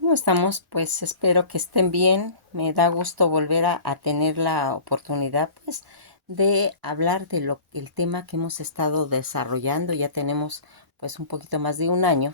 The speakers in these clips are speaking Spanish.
¿Cómo estamos? Pues espero que estén bien. Me da gusto volver a tener la oportunidad, pues, de hablar de el tema que hemos estado desarrollando. Ya tenemos, pues, un poquito más de un año,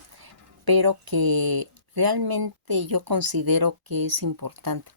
pero que realmente yo considero que es importante.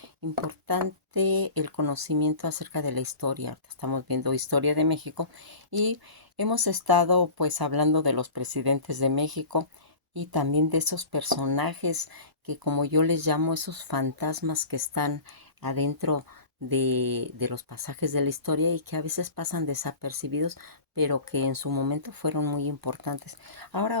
Importante el conocimiento acerca de la historia. Ahorita estamos viendo historia de México y hemos estado, pues, hablando de los presidentes de México y también de esos personajes que, como yo les llamo, esos fantasmas que están adentro de los pasajes de la historia y que a veces pasan desapercibidos, pero que en su momento fueron muy importantes. Ahora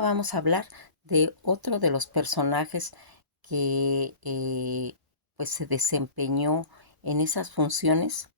vamos a hablar de otro de los personajes que pues se desempeñó en esas funciones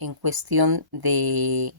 en cuestión de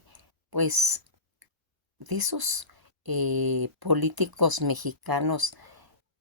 pues de esos políticos mexicanos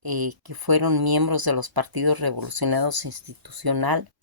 que fueron miembros de los partidos revolucionarios institucional,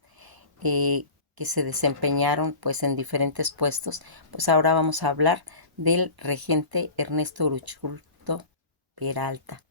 que se desempeñaron pues en diferentes puestos. Pues ahora vamos a hablar del regente Ernesto Uruchurtu Peralta.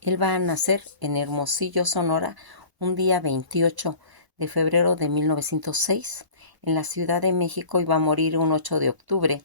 Él va a nacer en Hermosillo, Sonora, un día 28 de febrero de 1906 en la Ciudad de México, y va a morir un 8 de octubre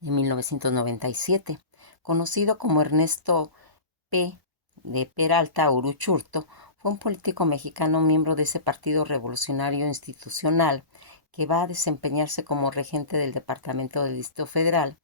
de 1997. Conocido como Ernesto P. de Peralta Uruchurtu, fue un político mexicano miembro de ese partido revolucionario institucional que va a desempeñarse como regente del Departamento del Distrito Federal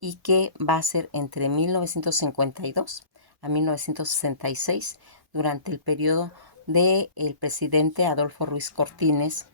y que va a ser entre 1952 a 1966 durante el periodo del presidente Adolfo Ruiz Cortines.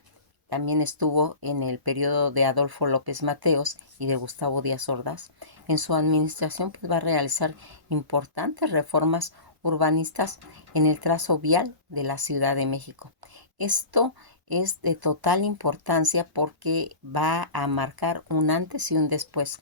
También estuvo en el periodo de Adolfo López Mateos y de Gustavo Díaz Ordaz. En su administración pues, va a realizar importantes reformas urbanistas en el trazo vial de la Ciudad de México. Esto es de total importancia porque va a marcar un antes y un después.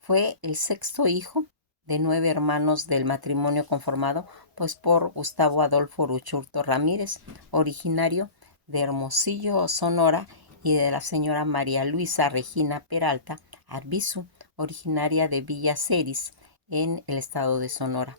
Fue el sexto hijo de 9 hermanos del matrimonio conformado pues por Gustavo Adolfo Uruchurtu Ramírez, originario de Hermosillo, Sonora, y de la señora María Luisa Regina Peralta Arbizu, originaria de Villa Ceris, en el estado de Sonora.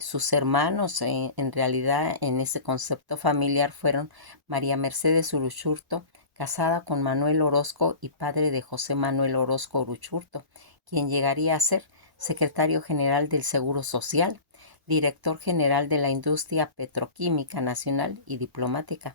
Sus hermanos, en realidad, en ese concepto familiar fueron María Mercedes Uruchurtu, casada con Manuel Orozco y padre de José Manuel Orozco Uruchurtu, quien llegaría a ser secretario general del Seguro Social, director general de la Industria Petroquímica Nacional y diplomática.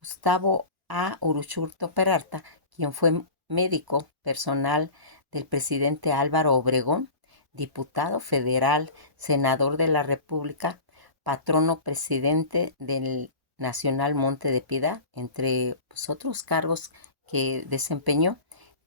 Gustavo A. Uruchurtu Peralta, quien fue médico personal del presidente Álvaro Obregón, diputado federal, senador de la República, patrono presidente del Nacional Monte de Piedad, entre pues, otros cargos que desempeñó.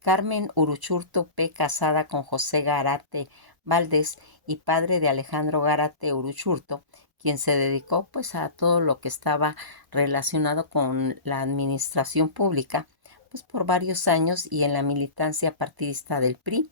Carmen Uruchurtu P., casada con José Garate Valdés y padre de Alejandro Garate Uruchurtu, quien se dedicó pues a todo lo que estaba relacionado con la administración pública, pues por varios años, y en la militancia partidista del PRI,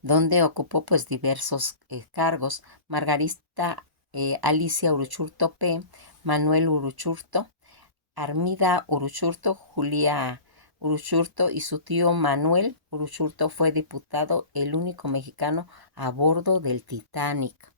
donde ocupó pues diversos cargos. Margarita Alicia Uruchurtu P., Manuel Uruchurtu, Armida Uruchurtu, Julia Uruchurtu y su tío Manuel Uruchurtu fue diputado, el único mexicano a bordo del Titanic,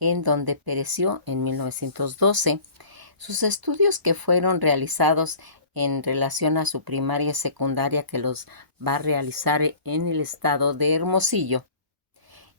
en donde pereció en 1912. Sus estudios, que fueron realizados en relación a su primaria y secundaria, que los va a realizar en el estado de Hermosillo,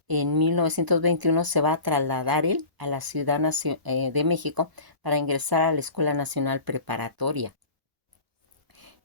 en 1921 se va a trasladar él a la Ciudad de México para ingresar a la Escuela Nacional Preparatoria.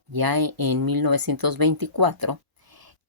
Ya en 1924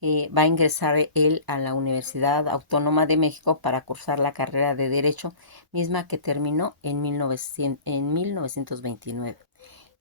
va a ingresar él a la Universidad Autónoma de México para cursar la carrera de Derecho, misma que terminó en 1929,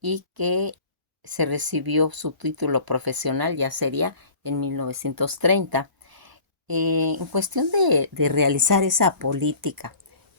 y que se recibió su título profesional, ya sería en 1930. En cuestión de realizar esa política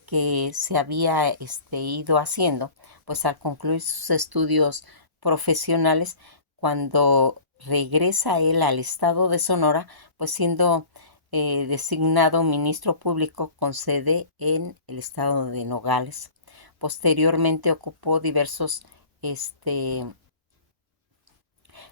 que se había ido haciendo, pues al concluir sus estudios profesionales, cuando regresa él al estado de Sonora, pues siendo designado ministro público con sede en el estado de Nogales. Posteriormente ocupó diversos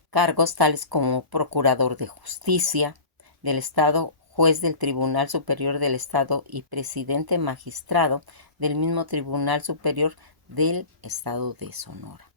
cargos tales como procurador de justicia del Estado, juez del Tribunal Superior del Estado y presidente magistrado del mismo Tribunal Superior del Estado de Sonora.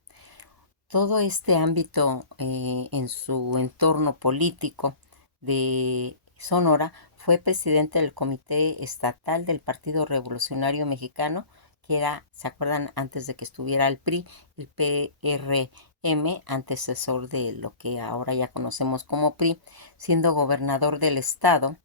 Todo este ámbito en su entorno político de Sonora, fue presidente del Comité Estatal del Partido Revolucionario Mexicano, que era, ¿se acuerdan? Antes de que estuviera el PRI, el PRM, antecesor de lo que ahora ya conocemos como PRI, siendo gobernador del estado.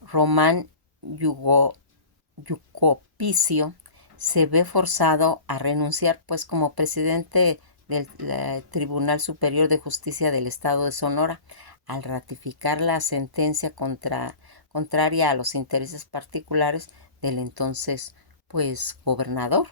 Román Yucopicio se ve forzado a renunciar, pues, como presidente del Tribunal Superior de Justicia del Estado de Sonora, al ratificar la sentencia contraria a los intereses particulares del entonces, pues, gobernador.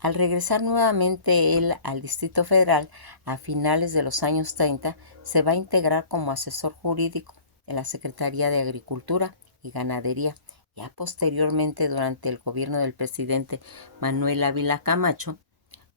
Al regresar nuevamente él al Distrito Federal a finales de los años 30, se va a integrar como asesor jurídico en la Secretaría de Agricultura y Ganadería. Ya posteriormente, durante el gobierno del presidente Manuel Ávila Camacho,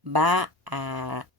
va a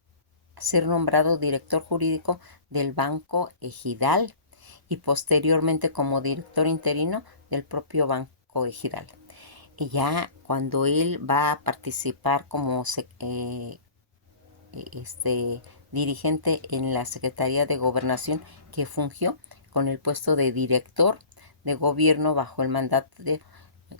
ser nombrado director jurídico del Banco Ejidal y posteriormente como director interino del propio Banco Ejidal. Y ya cuando él va a participar como dirigente en la Secretaría de Gobernación, que fungió con el puesto de director de gobierno bajo el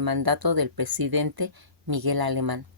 mandato del presidente Miguel Alemán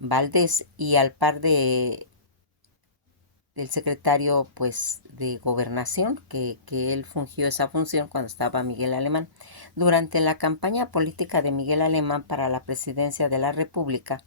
Valdés, y al par del secretario, pues, de Gobernación, que él fungió esa función cuando estaba Miguel Alemán. Durante la campaña política de Miguel Alemán para la presidencia de la República,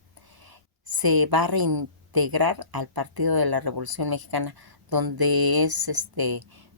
se va a reintegrar al Partido de la Revolución Mexicana, donde es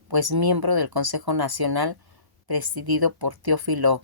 pues miembro del Consejo Nacional, presidido por Teófilo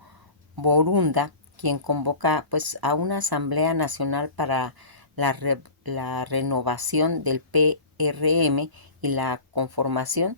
Borunda, quien convoca, pues, a una asamblea nacional para la renovación del PRM y la conformación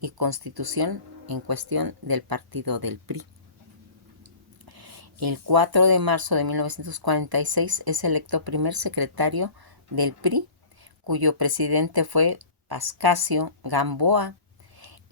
y constitución en cuestión del partido del PRI. El 4 de marzo de 1946 es electo primer secretario del PRI, cuyo presidente fue Pascasio Gamboa.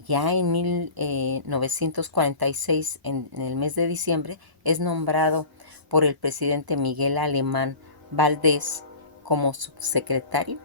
Ya en 1946, en el mes de diciembre, es nombrado por el presidente Miguel Alemán Valdés como subsecretario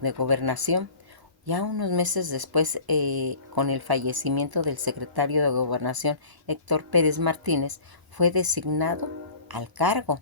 de Gobernación. Ya unos meses después, con el fallecimiento del secretario de Gobernación Héctor Pérez Martínez, fue designado al cargo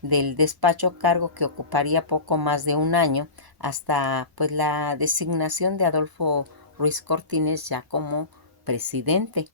del despacho, cargo que ocuparía poco más de un año hasta, pues, la designación de Adolfo Ruiz Cortines ya como presidente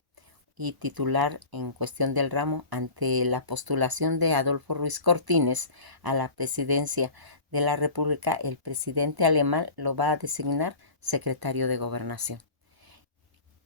y titular en cuestión del ramo. Ante la postulación de Adolfo Ruiz Cortines a la presidencia de la República, el presidente alemán lo va a designar secretario de Gobernación.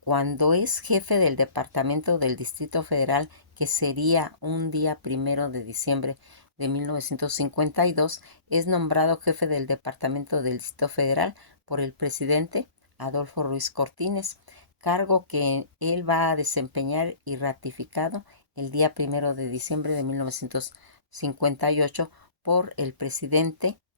Cuando es jefe del departamento del Distrito Federal, que sería un día 1 de diciembre de 1952, es nombrado jefe del departamento del Distrito Federal por el presidente Adolfo Ruiz Cortines, cargo que él va a desempeñar y ratificado el día 1 de diciembre de 1958 por el presidente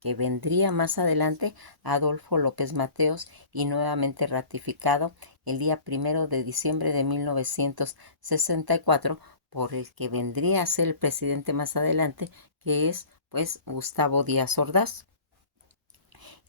que vendría más adelante, Adolfo López Mateos, y nuevamente ratificado el día 1 de diciembre de 1964 por el que vendría a ser el presidente más adelante, que es, pues, Gustavo Díaz Ordaz.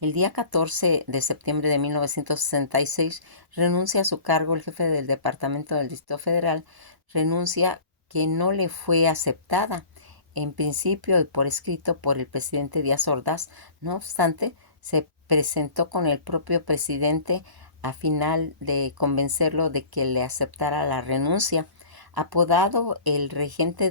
El día 14 de septiembre de 1966 renuncia a su cargo el jefe del Departamento del Distrito Federal, renuncia que no le fue aceptada en principio y por escrito por el presidente Díaz Ordaz. No obstante, se presentó con el propio presidente a final de convencerlo de que le aceptara la renuncia. Apodado el Regente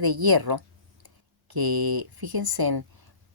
de Hierro, que fíjense en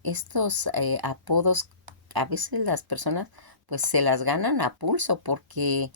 estos apodos, a veces las personas pues se las ganan a pulso, porque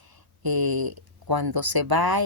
cuando se va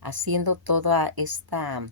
haciendo toda esta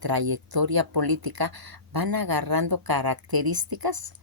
trayectoria política, van agarrando características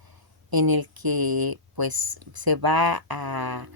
en el que, pues, se va a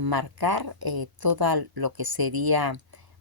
marcar todo lo que sería,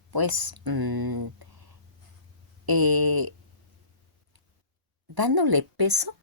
pues, dándole peso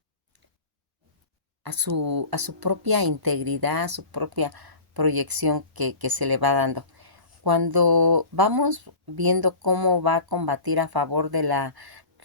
a su propia integridad, a su propia proyección que se le va dando. Cuando vamos viendo cómo va a combatir a favor de la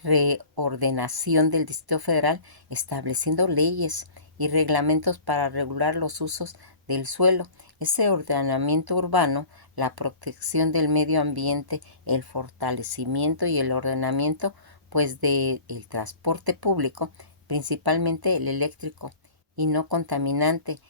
reordenación del Distrito Federal, estableciendo leyes y reglamentos para regular los usos del suelo, ese ordenamiento urbano, la protección del medio ambiente, el fortalecimiento y el ordenamiento pues del transporte público, principalmente el eléctrico y no contaminante,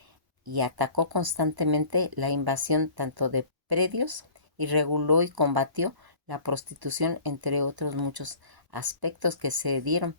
y atacó constantemente la invasión tanto de predios y reguló y combatió la prostitución, entre otros muchos aspectos que se dieron.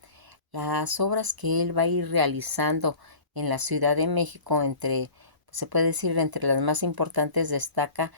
Las obras que él va a ir realizando en la Ciudad de México, se puede decir, entre las más importantes destaca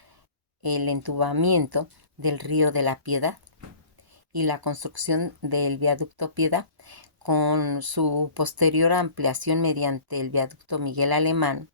el entubamiento del río de la Piedad y la construcción del viaducto Piedad, con su posterior ampliación mediante el viaducto Miguel Alemán,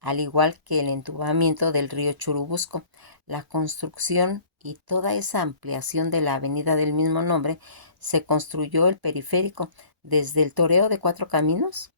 al igual que el entubamiento del río Churubusco. La construcción y toda esa ampliación de la avenida del mismo nombre, se construyó el periférico desde el Toreo de Cuatro Caminos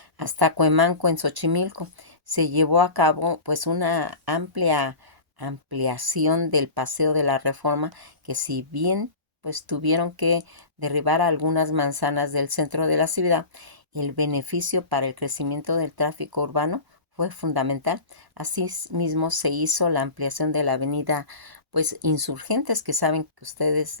hasta Cuemanco en Xochimilco. Se llevó a cabo pues una amplia ampliación del Paseo de la Reforma, que si bien pues tuvieron que derribar algunas manzanas del centro de la ciudad, el beneficio para el crecimiento del tráfico urbano fue fundamental. Asimismo se hizo la ampliación de la avenida pues Insurgentes, que saben que ustedes,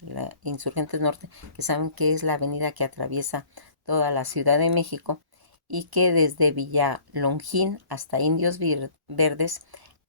la Insurgentes Norte, que saben que es la avenida que atraviesa toda la Ciudad de México, y que desde Villalongín hasta Indios Verdes,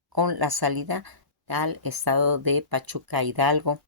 con la salida al estado de Pachuca Hidalgo.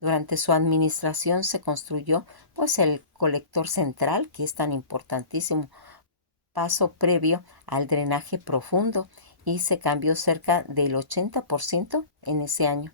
Durante su administración se construyó pues el colector central, que es tan importantísimo, paso previo al drenaje profundo, y se cambió cerca del 80% en ese año,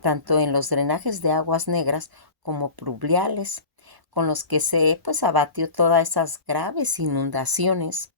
tanto en los drenajes de aguas negras como pluviales, con los que se pues abatió todas esas graves inundaciones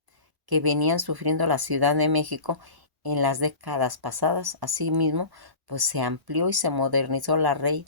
que venían sufriendo la Ciudad de México en las décadas pasadas. Asimismo, pues se amplió y se modernizó la red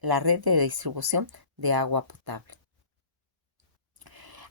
de distribución de agua potable.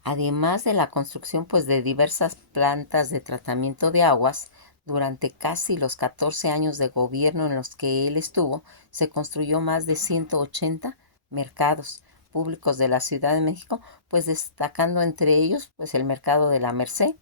Además de la construcción pues de diversas plantas de tratamiento de aguas, durante casi los 14 años de gobierno en los que él estuvo, se construyó más de 180 mercados públicos de la Ciudad de México, pues destacando entre ellos pues el mercado de la Merced,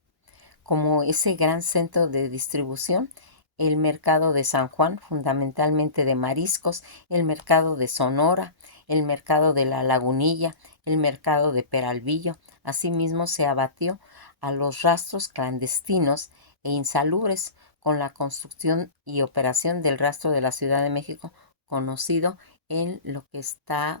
como ese gran centro de distribución, el mercado de San Juan, fundamentalmente de mariscos, el mercado de Sonora, el mercado de La Lagunilla, el mercado de Peralvillo. Asimismo se abatió a los rastros clandestinos e insalubres con la construcción y operación del rastro de la Ciudad de México, conocido en lo que está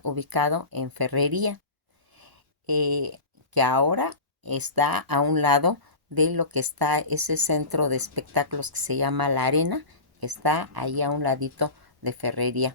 ubicado en Ferrería, que ahora está a un lado de lo que está ese centro de espectáculos que se llama La Arena. Está ahí a un ladito de Ferrería,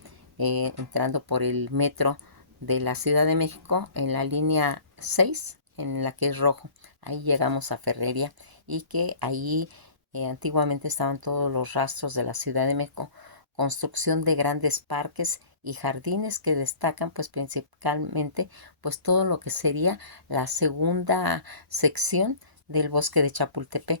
entrando por el metro de la Ciudad de México en la línea 6, en la que es rojo. Ahí llegamos a Ferrería, y que ahí antiguamente estaban todos los rastros de la Ciudad de México. Construcción de grandes parques y jardines que destacan pues principalmente pues todo lo que sería la segunda sección del bosque de Chapultepec,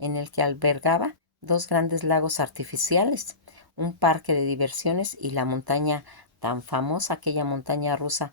en el que albergaba dos grandes lagos artificiales, un parque de diversiones y la montaña tan famosa, aquella montaña rusa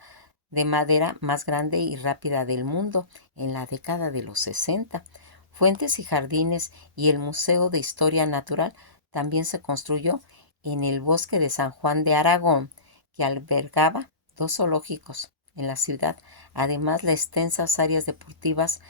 de madera más grande y rápida del mundo en la década de los 60. Fuentes y jardines y el Museo de Historia Natural también se construyó en el bosque de San Juan de Aragón, que albergaba dos zoológicos en la ciudad. Además, las extensas áreas deportivas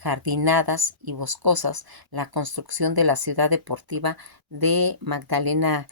jardinadas y boscosas, la construcción de la ciudad deportiva de Magdalena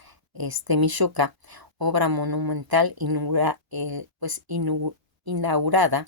Mixuca, obra monumental inaugurada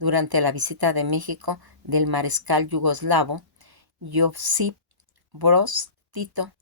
durante la visita de México del mariscal yugoslavo Josip Broz Tito,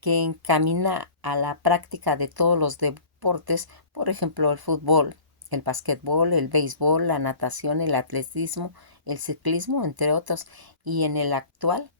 que encamina a la práctica de todos los deportes, por ejemplo el fútbol, el básquetbol, el béisbol, la natación, el atletismo, el ciclismo, entre otros, y en el actual,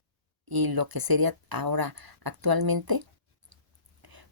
y lo que sería ahora actualmente,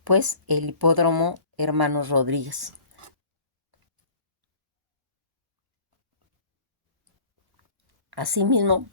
pues el hipódromo Hermanos Rodríguez. Asimismo,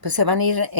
pues se van a ir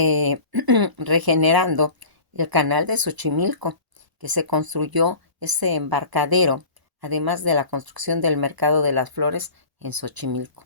regenerando el canal de Xochimilco, que se construyó ese embarcadero, además de la construcción del mercado de las flores en Xochimilco.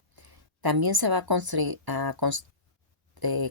También se va a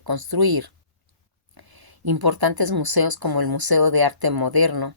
construir importantes museos como el Museo de Arte Moderno,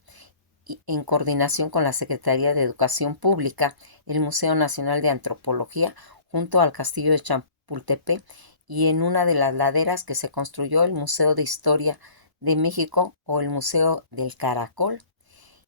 y en coordinación con la Secretaría de Educación Pública, el Museo Nacional de Antropología, junto al Castillo de Chapultepec, y en una de las laderas que se construyó el Museo de Historia de México o el Museo del Caracol,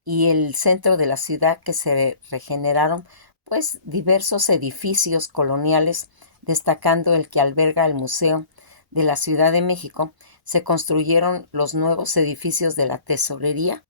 y el centro de la ciudad, que se regeneraron pues diversos edificios coloniales, destacando el que alberga el Museo de la Ciudad de México. Se construyeron los nuevos edificios de la Tesorería,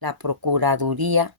la Procuraduría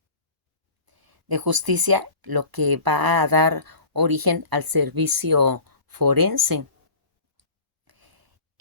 de Justicia, lo que va a dar origen al servicio forense.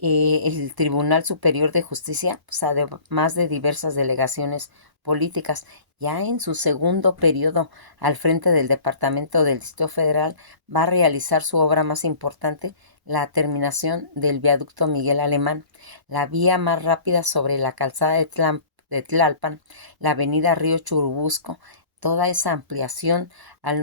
El Tribunal Superior de Justicia, pues, además de diversas delegaciones políticas, ya en su segundo periodo al frente del Departamento del Distrito Federal, va a realizar su obra más importante, la terminación del viaducto Miguel Alemán, la vía más rápida sobre la calzada de Tlalpan, la avenida Río Churubusco, toda esa ampliación al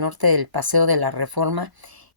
norte del Paseo de la Reforma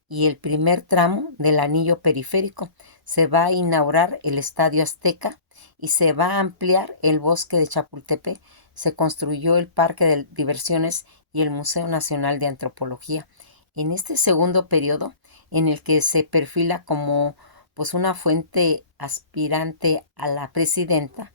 y el primer tramo del anillo periférico. Se va a inaugurar el Estadio Azteca y se va a ampliar el bosque de Chapultepec. Se construyó el Parque de Diversiones y el Museo Nacional de Antropología. En este segundo periodo, en el que se perfila como pues una fuente aspirante a la presidencia,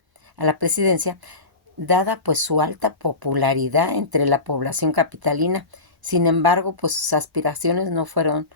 dada pues su alta popularidad entre la población capitalina. Sin embargo, pues sus aspiraciones no fueron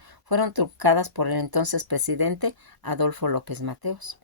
truncadas por el entonces presidente Adolfo López Mateos.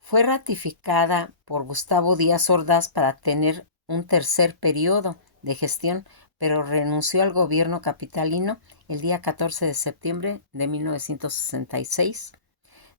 Fue ratificada por Gustavo Díaz Ordaz para tener un tercer periodo de gestión, pero renunció al gobierno capitalino el día 14 de septiembre de 1966,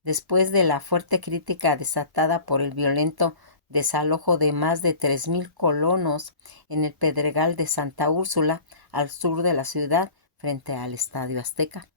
después de la fuerte crítica desatada por el violento desalojo de más de 3,000 colonos en el Pedregal de Santa Úrsula, al sur de la ciudad, frente al Estadio Azteca.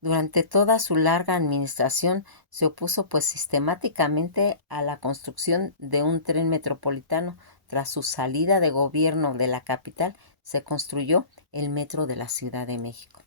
Durante toda su larga administración se opuso pues sistemáticamente a la construcción de un tren metropolitano. Tras su salida de gobierno de la capital, se construyó el metro de la Ciudad de México.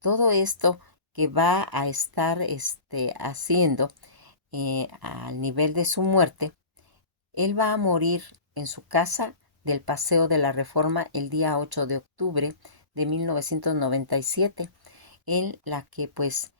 Todo esto que va a estar haciendo al nivel de su muerte, él va a morir en su casa del Paseo de la Reforma el día 8 de octubre de 1997, en la que pues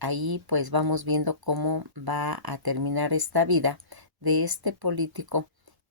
ahí pues vamos viendo cómo va a terminar esta vida de este político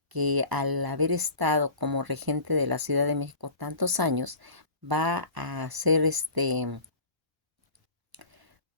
que, al haber estado como regente de la Ciudad de México tantos años, va a ser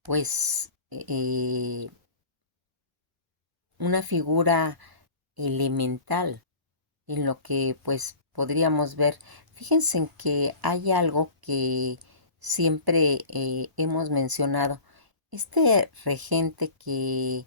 pues una figura elemental en lo que pues podríamos ver. Fíjense en que hay algo que siempre hemos mencionado. Este regente que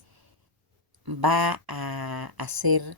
va a hacer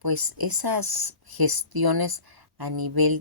pues esas gestiones a nivel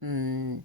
mm,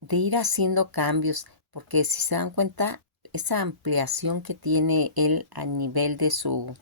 de ir haciendo cambios, porque si se dan cuenta, esa ampliación que tiene él a nivel de su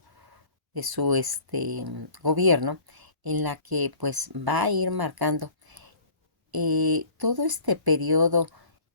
gobierno, en la que pues va a ir marcando todo este periodo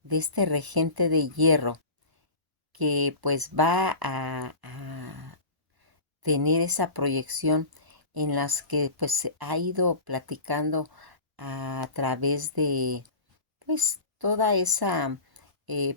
de este regente de hierro, que pues va a tener esa proyección en las que pues se ha ido platicando a través de pues toda esa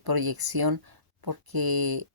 proyección, porque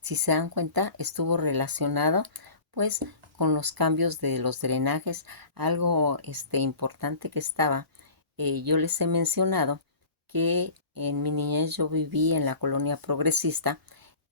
si se dan cuenta estuvo relacionado pues con los cambios de los drenajes. Algo importante que estaba, yo les he mencionado que en mi niñez yo viví en la colonia Progresista,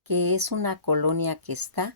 que es una colonia que está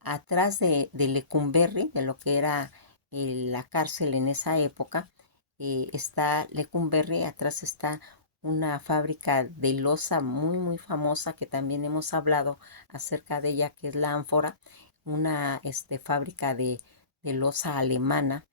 atrás de Lecumberri, de lo que era la cárcel en esa época. Está Lecumberri, atrás está una fábrica de loza muy muy famosa, que también hemos hablado acerca de ella, que es la Ánfora, una fábrica de loza alemana,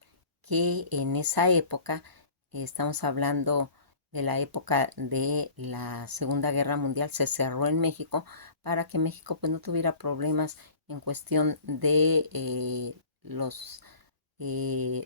que en esa época, estamos hablando de la época de la Segunda Guerra Mundial, se cerró en México para que México pues no tuviera problemas en cuestión de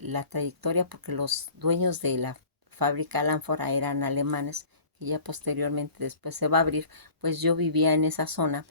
la trayectoria, porque los dueños de la fábrica Lánfora eran alemanes, que ya posteriormente después se va a abrir. Pues yo vivía en esa zona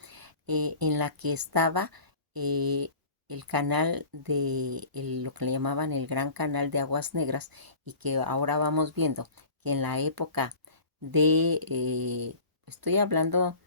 en la que estaba eh, el canal lo que le llamaban el Gran Canal de Aguas Negras, y que ahora vamos viendo que en la época estoy hablando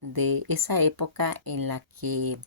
de esa época en la que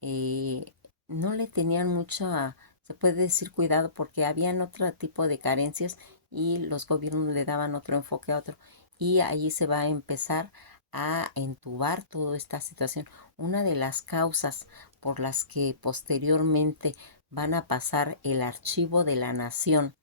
eh, no le tenían mucha, se puede decir, cuidado, porque habían otro tipo de carencias y los gobiernos le daban otro enfoque a otro, y ahí se va a empezar a entubar toda esta situación. Una de las causas por las que posteriormente van a pasar el archivo de la nación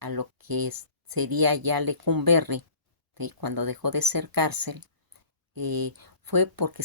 a lo que sería ya Lecumberri, ¿sí? Cuando dejó de ser cárcel, eh, fue porque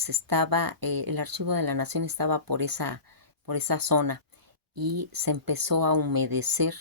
el archivo de la nación estaba por esa zona, y se empezó a humedecer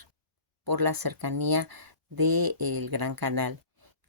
por la cercanía del Gran Canal.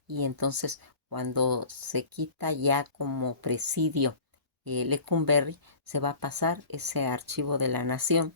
Y entonces, cuando se quita ya como presidio Lecumberri, se va a pasar ese archivo de la nación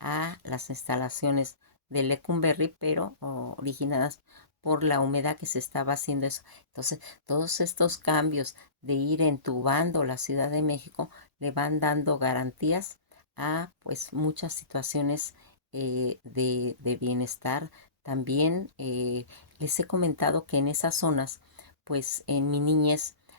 a las instalaciones de Lecumberri, pero originadas por la humedad que se estaba haciendo eso. Entonces, todos estos cambios de ir entubando la Ciudad de México le van dando garantías a pues muchas situaciones de bienestar. También les he comentado que en esas zonas, pues en mi niñez,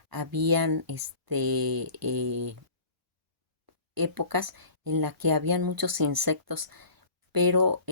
habían épocas en las que habían muchos insectos, pero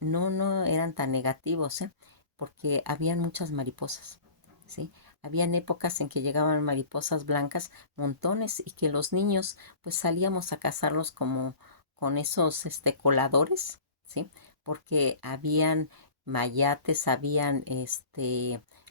no eran tan negativos, ¿eh? Porque habían muchas mariposas, ¿sí? Habían épocas en que llegaban mariposas blancas, montones, y que los niños pues salíamos a cazarlos como con esos coladores, ¿sí? Porque habían mayates, habían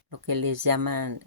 lo que les llaman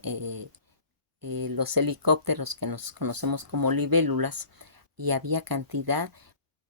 los helicópteros, que nos conocemos como libélulas, y había cantidad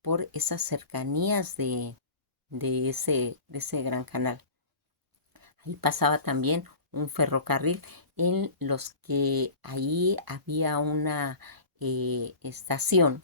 por esas cercanías de ese gran canal. Ahí pasaba también un ferrocarril, en los que ahí había una estación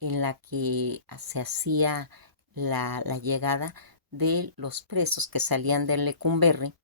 en la que se hacía la llegada de los presos que salían de Lecumberri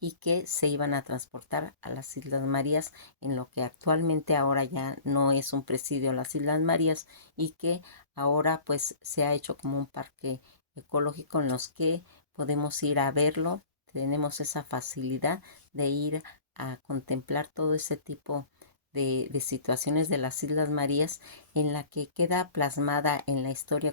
y que se iban a transportar a las Islas Marías, en lo que actualmente ahora ya no es un presidio las Islas Marías, y que ahora pues se ha hecho como un parque ecológico en los que podemos ir a verlo. Tenemos esa facilidad de ir a contemplar todo ese tipo de situaciones de las Islas Marías, en la que queda plasmada en la historia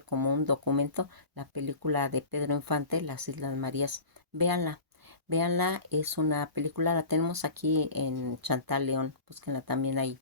como un documento la película de Pedro Infante, Las Islas Marías. Véanla, véanla, es una película, la tenemos aquí en Chantal León, búsquenla también ahí.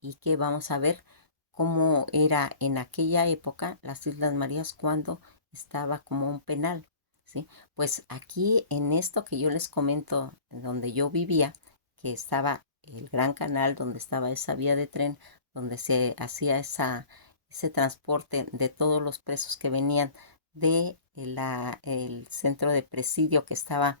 Y que vamos a ver cómo era en aquella época las Islas Marías cuando estaba como un penal, ¿sí? Pues aquí en esto que yo les comento, en donde yo vivía, que estaba el Gran Canal, donde estaba esa vía de tren, donde se hacía ese transporte de todos los presos que venían de el centro de presidio, que estaba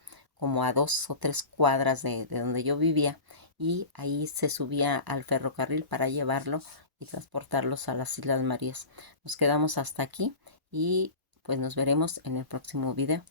como a 2 o 3 cuadras de donde yo vivía, y ahí se subía al ferrocarril para llevarlo y transportarlos a las Islas Marías. Nos quedamos hasta aquí y pues nos veremos en el próximo video.